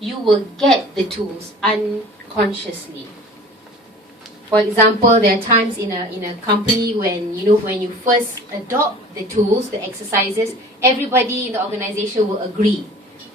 you will get the tools unconsciously. For example, there are times in a company when you first adopt the tools, the exercises, everybody in the organization will agree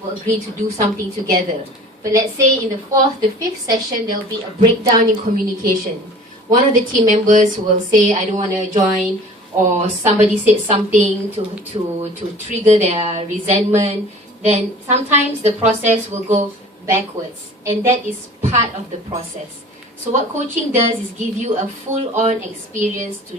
to do something together. But let's say in the 4th, the 5th session, there'll be a breakdown in communication. One of the team members will say, I don't want to join, or somebody said something to trigger their resentment. Then sometimes the process will go backwards, and that is part of the process. So what coaching does is give you a full-on experience to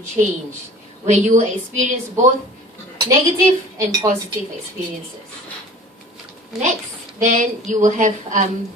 change, where you will experience both negative and positive experiences. Next, then you will have, can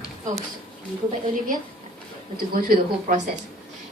you go back, Olivia? To go through the whole process.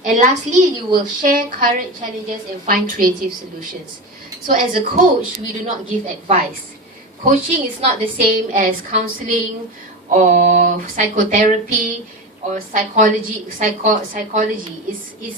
And lastly, you will share current challenges and find creative solutions. So as a coach, we do not give advice. Coaching is not the same as counseling or psychotherapy or psychology. It's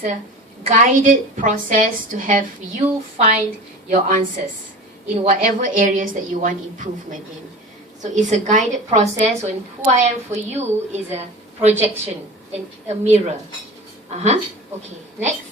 a guided process to have you find your answers in whatever areas that you want improvement in. So it's a guided process, and who I am for you is a projection and a mirror. Okay, next.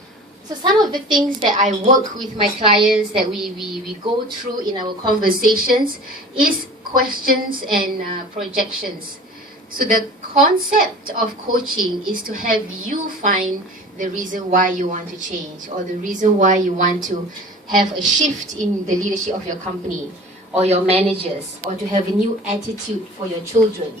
So some of the things that I work with my clients that we go through in our conversations is questions and projections. So the concept of coaching is to have you find the reason why you want to change, or the reason why you want to have a shift in the leadership of your company or your managers, or to have a new attitude for your children,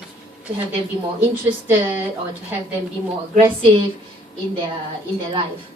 to have them be more interested, or to have them be more aggressive in their life.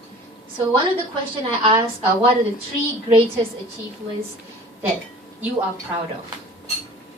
So one of the questions I ask are, what are the 3 greatest achievements that you are proud of?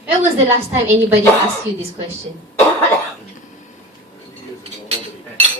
When was the last time anybody asked you this question?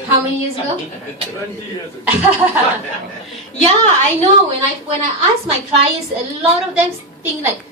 How many years ago? 20 years ago. Yeah, I know. When I ask my clients, a lot of them think like,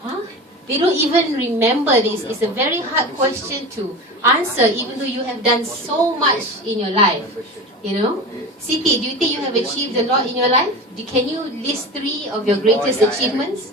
huh? They don't even remember this. It's a very hard question to answer, even though you have done so much in your life. Siti, do you think you have achieved a lot in your life? Can you list 3 of your greatest achievements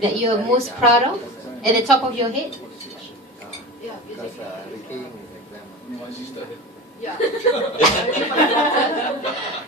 that you are most proud of at the top of your head? Yeah, My sister. Yeah.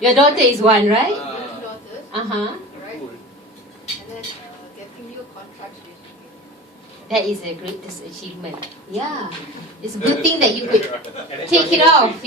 Your daughter is one, right? Daughters. Right. And then getting new contracts with you. That is the greatest achievement. Yeah. It's a good thing that you could take it off,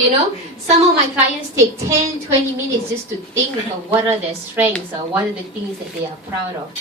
Some of my clients take 10, 20 minutes just to think of what are their strengths or what are the things that they are proud of.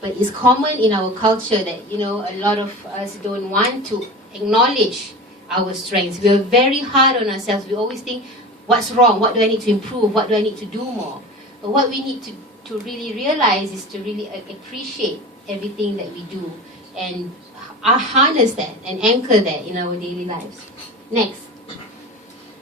But it's common in our culture that, a lot of us don't want to acknowledge our strengths. We are very hard on ourselves. We always think, what's wrong? What do I need to improve? What do I need to do more? But what we need to really realize is to really appreciate everything that we do and harness that and anchor that in our daily lives. Next.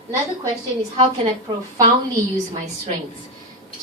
Another question is, how can I profoundly use my strengths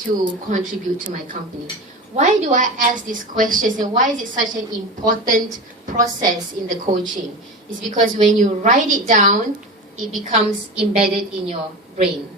to contribute to my company? Why do I ask these questions, and why is it such an important process in the coaching? It's because when you write it down, it becomes embedded in your brain.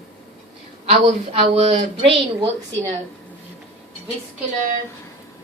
Our brain works in a vesicular,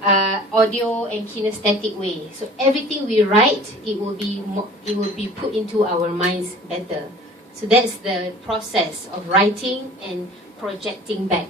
audio, and kinesthetic way. So everything we write, it will be put into our minds better. So that's the process of writing and projecting back.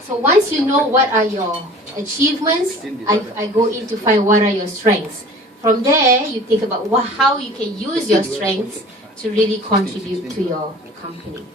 So once you know what are your achievements, I go in to find what are your strengths. From there, you think about how you can use your strengths to really contribute to your company.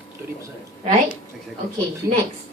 Right? Okay, next.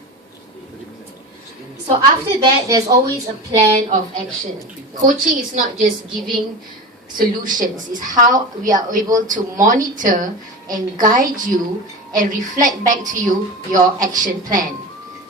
So after that, there's always a plan of action. Coaching is not just giving solutions. It's how we are able to monitor and guide you and reflect back to you your action plan.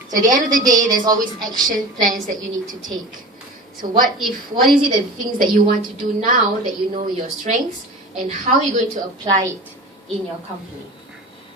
So at the end of the day, there's always action plans that you need to take. So what is it the things that you want to do now that you know your strengths, and how are you going to apply it in your company?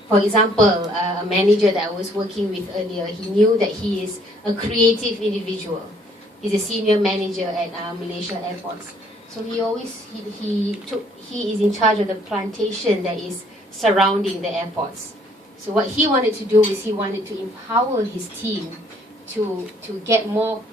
For example, a manager that I was working with earlier, he knew that he is a creative individual. He's a senior manager at Malaysia airports. So he is in charge of the plantation that is surrounding the airports. So what he wanted to do is he wanted to empower his team to get more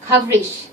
coverage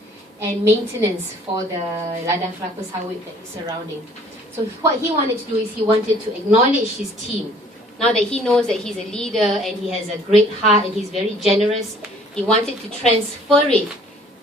and maintenance for the ladang kelapa sawit that is surrounding. So what he wanted to do is he wanted to acknowledge his team. Now that he knows that he's a leader and he has a great heart and he's very generous, he wanted to transfer it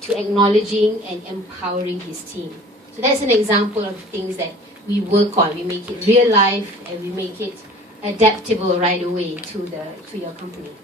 to acknowledging and empowering his team. So that's an example of things that we work on. We make it real life and we make it adaptable right away to your company.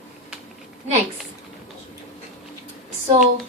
Next. So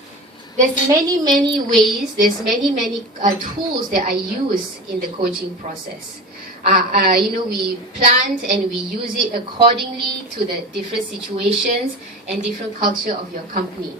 there's many ways, there's many tools that I use in the coaching process. We plan and we use it accordingly to the different situations and different culture of your company.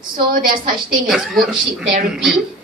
So there's such thing as worksheet therapy,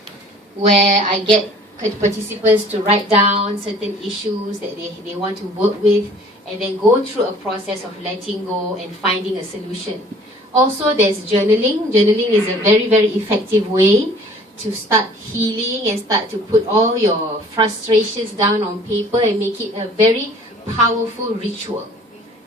where I get participants to write down certain issues that they want to work with and then go through a process of letting go and finding a solution. Also, there's journaling. Journaling is a very effective way to start healing and start to put all your frustrations down on paper and make it a very powerful ritual.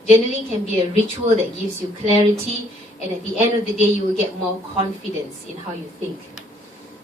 Journaling can be a ritual that gives you clarity, and at the end of the day you will get more confidence in how you think.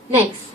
Next.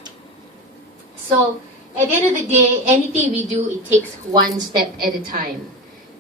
So at the end of the day, anything we do, it takes one step at a time.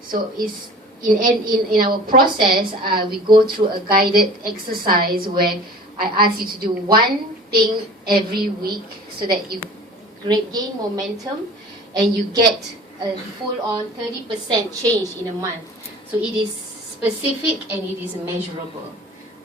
So it's in our process, we go through a guided exercise where I ask you to do one thing every week so that you gain momentum and you get a full-on 30% change in a month. So it is specific and it is measurable.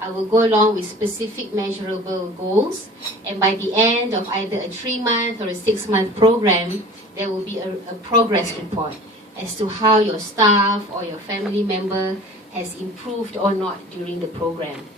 I will go along with specific measurable goals, and by the end of either a 3-month or a 6-month program, there will be a progress report as to how your staff or your family member has improved or not during the program.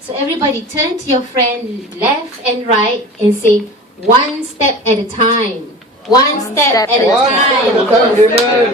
So everybody turn to your friend left and right and say, one step at a time. One step at a time.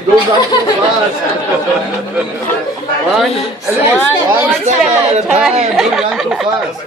Don't run too fast. One step at a time. Don't run too fast.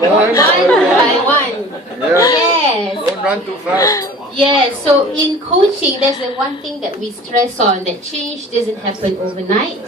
One by one. Yes. Don't run too fast. Yes, so in coaching, there's the one thing that we stress on, that change doesn't happen overnight,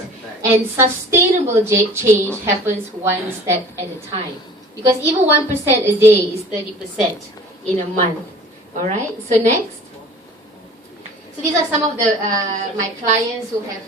and sustainable change happens one step at a time. Because even 1% a day is 30% in a month. All right, so next. So these are some of the my clients who have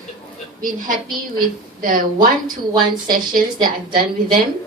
been happy with the one-to-one sessions that I've done with them.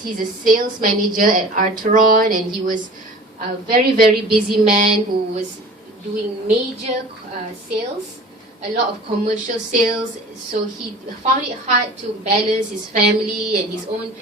He's a sales manager at Arteron, and he was a very busy man who was doing major sales, a lot of commercial sales. So he found it hard to balance his family and his own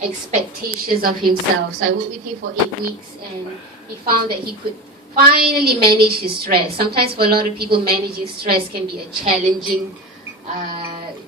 expectations of himself. So I worked with him for 8 weeks, and he found that he could finally manage his stress. Sometimes for a lot of people, managing stress can be a challenging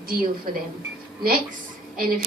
deal for them. Next, and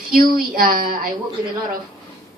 I work with a lot of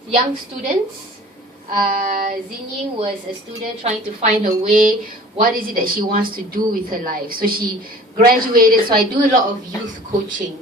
young students. Xinying was a student trying to find her way. What is it that she wants to do with her life? So she graduated. So I do a lot of youth coaching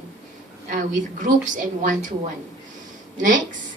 with groups and one-to-one. Next.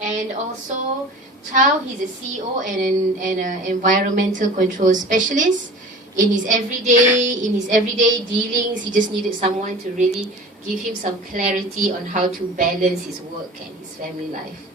And also, Chow, he's a CEO and an environmental control specialist. In his everyday dealings, he just needed someone to really give him some clarity on how to balance his work and his family life.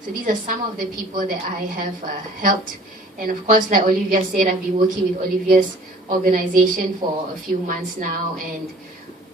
So these are some of the people that I have helped. And of course, like Olivia said, I've been working with Olivia's organization for a few months now, and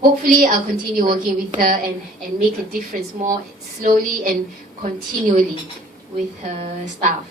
hopefully I'll continue working with her and make a difference more slowly and continually with her staff.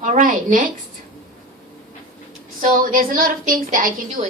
All right, next. So there's a lot of things that I can do.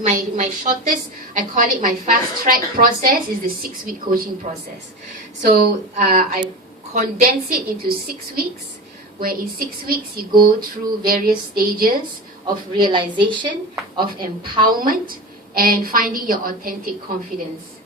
My shortest, I call it my fast track process, is the 6-week coaching process. So I condense it into 6 weeks, where in 6 weeks you go through various stages of realization, of empowerment, and finding your authentic confidence.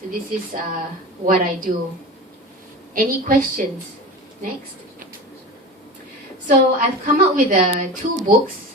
So this is what I do. Any questions? Next. So I've come up with 2 books.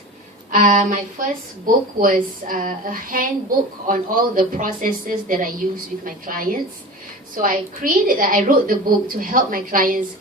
My first book was a handbook on all the processes that I use with my clients. So I wrote the book to help my clients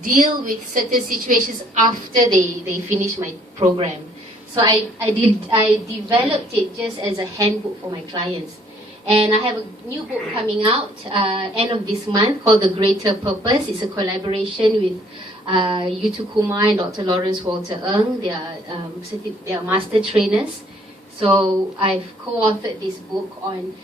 deal with certain situations after they finish my program. So I developed it just as a handbook for my clients. And I have a new book coming out end of this month called The Greater Purpose. It's a collaboration with Yutu Kumar and Dr. Lawrence Walter Ng. They are master trainers. So I've co-authored this book on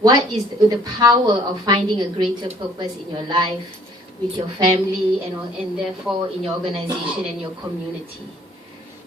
what is the power of finding a greater purpose in your life, with your family, and therefore in your organization and your community.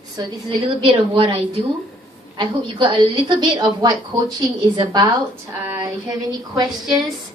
So this is a little bit of what I do. I hope you got a little bit of what coaching is about. If you have any questions,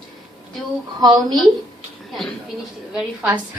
do call me. Yeah, I finished it very fast.